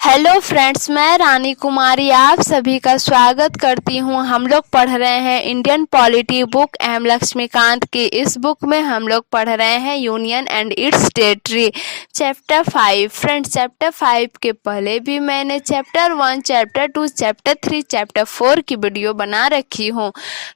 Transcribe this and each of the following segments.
Hello friends, मैं रानी कुमारी आप सभी का स्वागत करती हूँ। हम लोग पढ़ रहे हैं Indian polity book M Laxmikanth की। इस बुक में हम लोग पढ़ रहे हैं union and its territory chapter 5। Friends, chapter 5 के पहले भी मैंने चैप्टर 1, चैप्टर 2, चैप्टर 3, चैप्टर 4 की वीडियो बना रखी हूँ।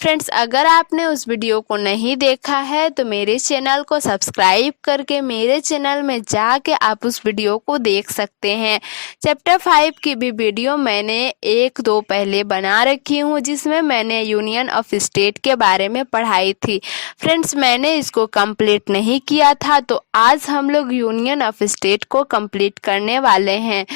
फ्रेंड्स, अगर आपने उस वीडियो को नहीं देखा है तो मेरे चैनल को सब्सक्राइब करके मेरे चैनल में जाके आप उस वीडियो को देख सकते हैं। चैप्टर 5 की भी वीडियो मैंने 1-2 पहले बना रखी हूँ, जिसमें मैंने यूनियन ऑफ स्टेट के बारे में पढ़ाई थी। फ्रेंड्स, मैंने इसको कंप्लीट नहीं किया था, तो आज हम लोग यूनियन ऑफ स्टेट को कंप्लीट करने वाले हैं।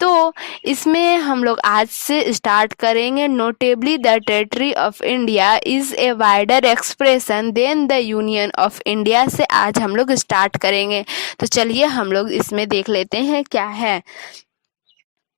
तो इसमें हम लोग आज से स्टार्ट करेंगे। Notably the territory of India is a wider expression than the union of India से आज हम लोग स्टार्ट करेंगे। तो चलिए हम लोग इसमें देख लेते हैं क्या है।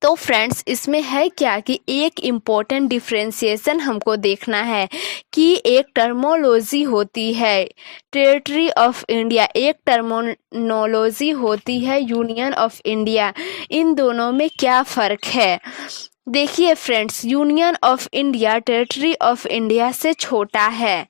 तो फ्रेंड्स, इसमें है क्या कि एक इम्पोर्टेंट डिफ्रेंशिएशन हमको देखना है कि एक टर्मोलॉजी होती है टेरिटरी ऑफ इंडिया, एक टर्मिनोलॉजी होती है यूनियन ऑफ इंडिया। इन दोनों में क्या फ़र्क है? देखिए friends, union of India territory of India से छोटा है।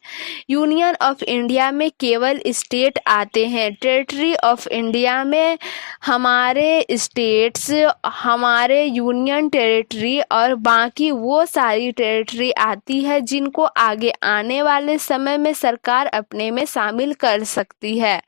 यूनियन ऑफ इंडिया में केवल स्टेट आते हैं। टेरिटरी ऑफ इंडिया में हमारे स्टेट्स, हमारे यूनियन टेरिटरी और बाकी वो सारी टेरिटरी आती है जिनको आगे आने वाले समय में सरकार अपने में शामिल कर सकती है।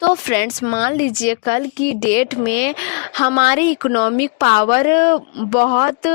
तो फ्रेंड्स, मान लीजिए कल की डेट में हमारी इकोनॉमिक पावर बहुत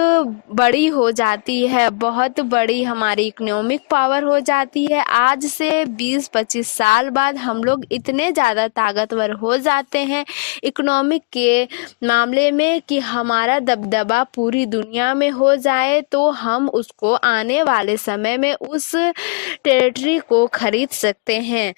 बड़ी हो जाती है, बहुत बड़ी हमारी इकोनॉमिक पावर हो जाती है। आज से 20-25 साल बाद हम लोग इतने ज़्यादा ताकतवर हो जाते हैं इकोनॉमिक के मामले में कि हमारा दबदबा पूरी दुनिया में हो जाए, तो हम उसको आने वाले समय में उस टेरिटरी को खरीद सकते हैं।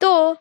तो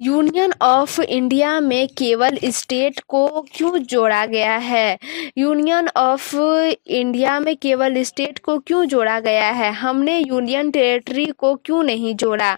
यूनियन ऑफ इंडिया में केवल स्टेट को क्यों जोड़ा गया है? यूनियन ऑफ इंडिया में केवल स्टेट को क्यों जोड़ा गया है? हमने यूनियन टेरिटरी को क्यों नहीं जोड़ा?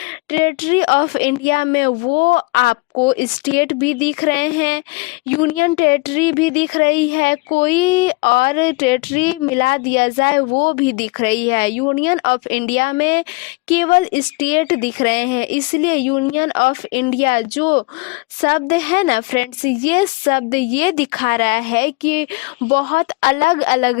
टेरिटरी ऑफ इंडिया में वो आपको स्टेट भी दिख रहे हैं, यूनियन टेरिटरी भी दिख रही है, कोई और टेरिटरी मिला दिया जाए वो भी दिख रही है। यूनियन ऑफ इंडिया में केवल स्टेट दिख रहे हैं, इसलिए यूनियन ऑफ इंडिया जो शब्द है ना फ्रेंड्स, ये शब्द ये दिखा रहा है कि बहुत अलग अलग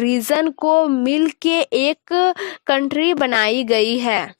रीजन को मिलके एक कंट्री बनाई गई है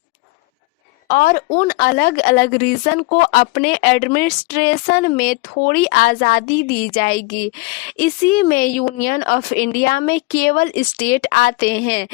और उन अलग अलग रीजन को अपने एडमिनिस्ट्रेशन में थोड़ी आज़ादी दी जाएगी। इसी में यूनियन ऑफ इंडिया में केवल स्टेट आते हैं।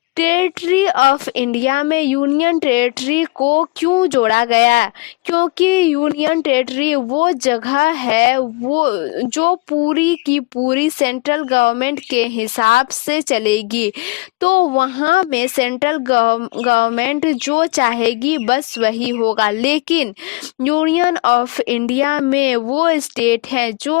टेरिटरी ऑफ इंडिया में यूनियन टेरिटरी को क्यों जोड़ा गया? क्योंकि यूनियन टेरिटरी वो जगह है वो जो पूरी की पूरी सेंट्रल गवर्नमेंट के हिसाब से चलेगी। तो वहाँ में सेंट्रल गवर्नमेंट जो चाहेगी बस वही होगा। लेकिन यूनियन ऑफ इंडिया में वो स्टेट हैं जो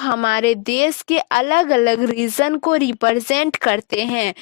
हमारे देश के अलग अलग रीजन को रिप्रेजेंट करते हैं,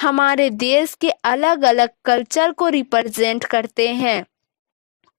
हमारे देश के अलग अलग कल्चर को रिप्रेजेंट करते हैं।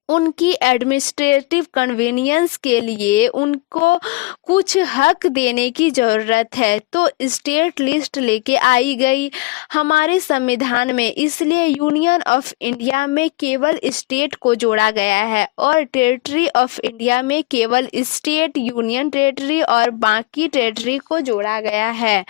उनकी एडमिनिस्ट्रेटिव कन्वीनियंस के लिए उनको कुछ हक देने की ज़रूरत है, तो स्टेट लिस्ट लेके आई गई हमारे संविधान में। इसलिए यूनियन ऑफ इंडिया में केवल स्टेट को जोड़ा गया है और टेरिटरी ऑफ इंडिया में केवल स्टेट, यूनियन टेरिटरी और बाकी टेरिटरी को जोड़ा गया है।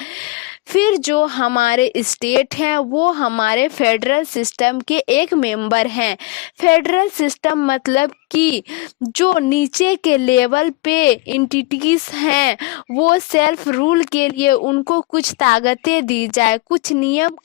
फिर जो हमारे स्टेट हैं वो हमारे फेडरल सिस्टम के एक मेंबर हैं। फेडरल सिस्टम मतलब कि जो नीचे के लेवल पे एंटिटीज हैं वो सेल्फ रूल के लिए उनको कुछ ताकतें दी जाए, कुछ नियम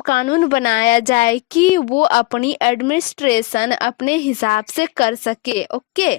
कानून बनाया जाए कि वो अपनी एडमिनिस्ट्रेशन अपने हिसाब से कर सके। ओके,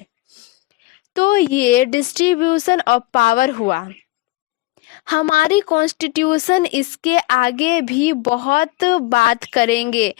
तो ये डिस्ट्रीब्यूशन ऑफ पावर हुआ। हमारी कॉन्स्टिट्यूशन इसके आगे भी बहुत बात करेंगे।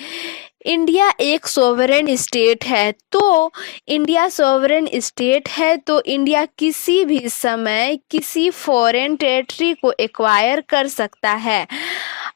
इंडिया एक सोवरेन स्टेट है, तो इंडिया सोवरेन स्टेट है तो इंडिया किसी भी समय किसी फॉरेन टेरिटरी को एक्वायर कर सकता है।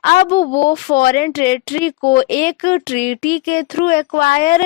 अब वो फॉरेन टेरिटरी को एक ट्रीटी के थ्रू एक्वायर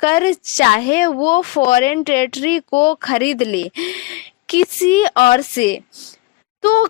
कर, चाहे वो फॉरेन टेरिटरी को खरीद ले, किसी और से। तो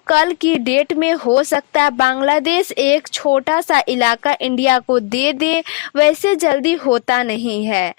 कल की डेट में हो सकता है बांग्लादेश एक छोटा सा इलाका इंडिया को दे दे। वैसे जल्दी होता नहीं है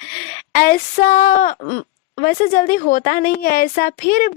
ऐसा वैसे जल्दी होता नहीं है ऐसा, फिर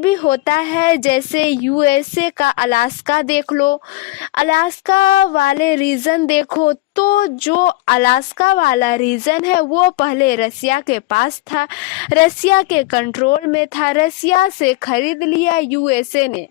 भी होता है। जैसे यूएसए का अलास्का देख लो, अलास्का वाले रीजन देखो, तो जो अलास्का वाला रीजन है वो पहले रसिया के पास था, रसिया के कंट्रोल में था, रसिया से खरीद लिया यूएसए ने।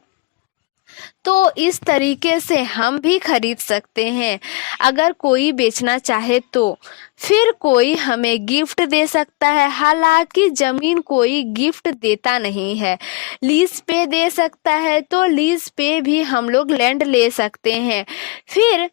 तो इस तरीके से हम भी खरीद सकते हैं अगर कोई बेचना चाहे तो। फिर कोई हमें गिफ्ट दे सकता है, हालांकि जमीन कोई गिफ्ट देता नहीं है, लीज पे दे सकता है, तो लीज पे भी हम लोग लैंड ले सकते हैं। फिर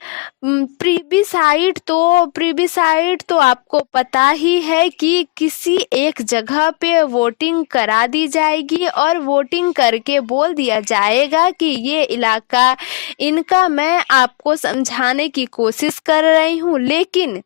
प्रीबिसाइड तो आपको पता ही है कि किसी एक जगह पे वोटिंग करा दी जाएगी और वोटिंग करके बोल दिया जाएगा कि ये इलाका इनका। मैं आपको समझाने की कोशिश कर रही हूँ, लेकिन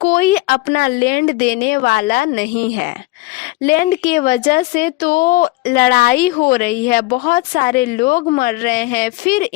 कोई अपना लैंड देने वाला नहीं है। लैंड के वजह से तो लड़ाई हो रही है, बहुत सारे लोग मर रहे हैं। फिर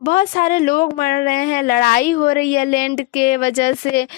बहुत सारे लोग मर रहे हैं, लड़ाई हो रही है लैंड के वजह से।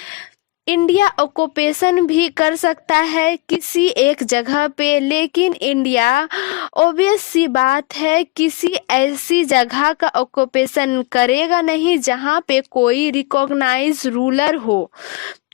इंडिया ऑक्यूपेशन भी कर सकता है किसी एक जगह पे, लेकिन इंडिया ऑब्वियस सी बात है किसी ऐसी जगह का ऑक्यूपेशन करेगा नहीं जहाँ पे कोई रिकॉग्नाइज रूलर हो,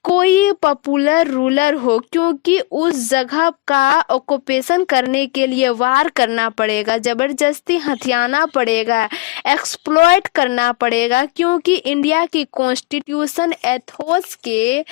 कोई पॉपुलर रूलर हो, क्योंकि उस जगह का ऑक्यूपेशन करने के लिए वार करना पड़ेगा, जबरदस्ती हथियाना पड़ेगा, एक्सप्लॉइट करना पड़ेगा, क्योंकि इंडिया की कॉन्स्टिट्यूशन एथोस के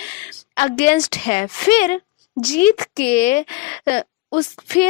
अगेंस्ट है। फिर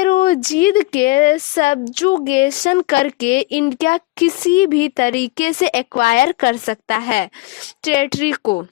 वो जीत के सब्जुगेशन करके इंडिया किसी भी तरीके से एक्वायर कर सकता है टेरिटरी को।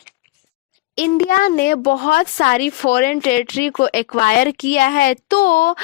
इंडिया ने बहुत सारी फॉरेन टेरिटरी को एक्वायर किया है, तो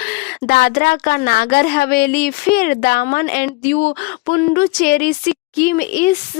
दादरा का नागर हवेली, फिर दामन एंड दीव, पुडुचेरी, सिक्किम, इस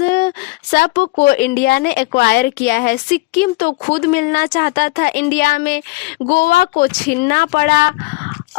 सब को इंडिया ने एक्वायर किया है। सिक्किम तो खुद मिलना चाहता था इंडिया में, गोवा को छीनना पड़ा,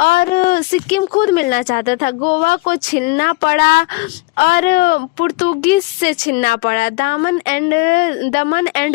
और सिक्किम खुद मिलना चाहता था, गोवा को छीनना पड़ा और पुर्तगाल से छीनना पड़ा। दमन एंड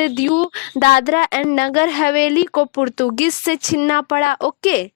दीव, दादरा एंड नगर हवेली को पुर्तगाल से छीनना पड़ा। ओके,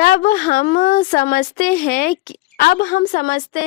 अब हम समझते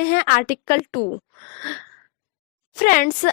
हैं आर्टिकल 2। फ्रेंड्स,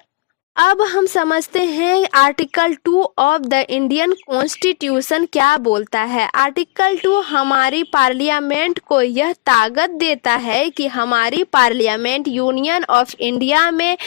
अब हम समझते हैं article 2 of the Indian constitution क्या बोलता है। आर्टिकल 2 हमारी पार्लियामेंट को यह ताकत देता है कि हमारी पार्लियामेंट यूनियन ऑफ इंडिया में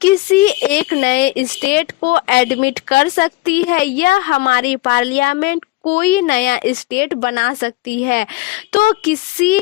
किसी एक नए स्टेट को एडमिट कर सकती है, या हमारी पार्लियामेंट कोई नया स्टेट बना सकती है। तो किसी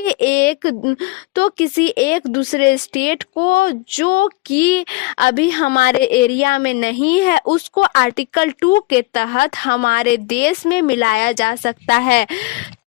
एक दूसरे स्टेट को जो कि अभी हमारे एरिया में नहीं है, उसको आर्टिकल 2 के तहत हमारे देश में मिलाया जा सकता है।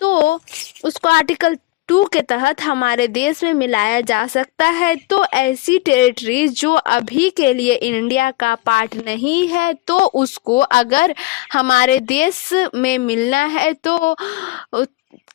तो उसको आर्टिकल 2 के तहत हमारे देश में मिलाया जा सकता है। तो ऐसी टेरिटरी जो अभी के लिए इंडिया का पार्ट नहीं है, तो उसको अगर हमारे देश में मिलना है तो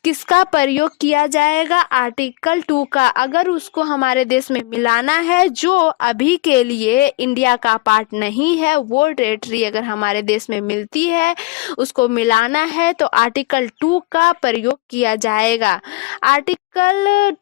किसका प्रयोग किया जाएगा, आर्टिकल 2 का। अगर उसको हमारे देश में मिलाना है जो अभी के लिए इंडिया का पार्ट नहीं है, वो टेरिटरी अगर हमारे देश में मिलती है, उसको मिलाना है, तो आर्टिकल 2 का प्रयोग किया जाएगा। आर्टिकल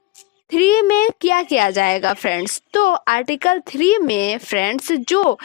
3 में क्या किया जाएगा फ्रेंड्स? तो आर्टिकल 3 में फ्रेंड्स जो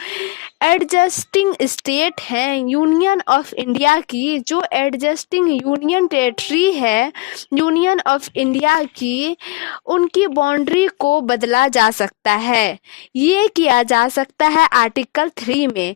एडजस्टिंग स्टेट हैं यूनियन ऑफ इंडिया की, जो एडजस्टिंग यूनियन टेरिटरी है यूनियन ऑफ इंडिया की, उनकी बाउंड्री को बदला जा सकता है। ये किया जा सकता है आर्टिकल 3 में।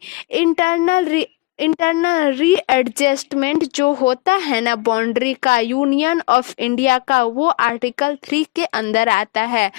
इंटरनल रीएडजस्टमेंट जो होता है ना बाउंड्री का यूनियन ऑफ इंडिया का, वो आर्टिकल 3 के अंदर आता है।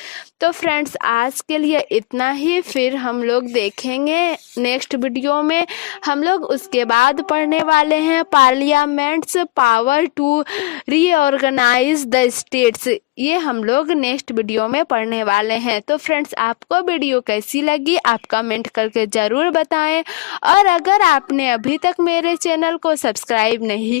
तो फ्रेंड्स, आज के लिए इतना ही, फिर हम लोग देखेंगे नेक्स्ट वीडियो में। हम लोग उसके बाद पढ़ने वाले हैं parliament's power to reorganise the states. ये हम लोग नेक्स्ट वीडियो में पढ़ने वाले हैं। तो फ्रेंड्स, आपको वीडियो कैसी लगी आप कमेंट करके ज़रूर बताएं, और अगर आपने अभी तक मेरे चैनल को सब्सक्राइब नहीं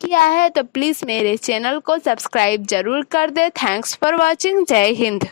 किया है तो प्लीज़ मेरे चैनल को सब्सक्राइब ज़रूर कर दे। Thanks for watching. जय हिंद।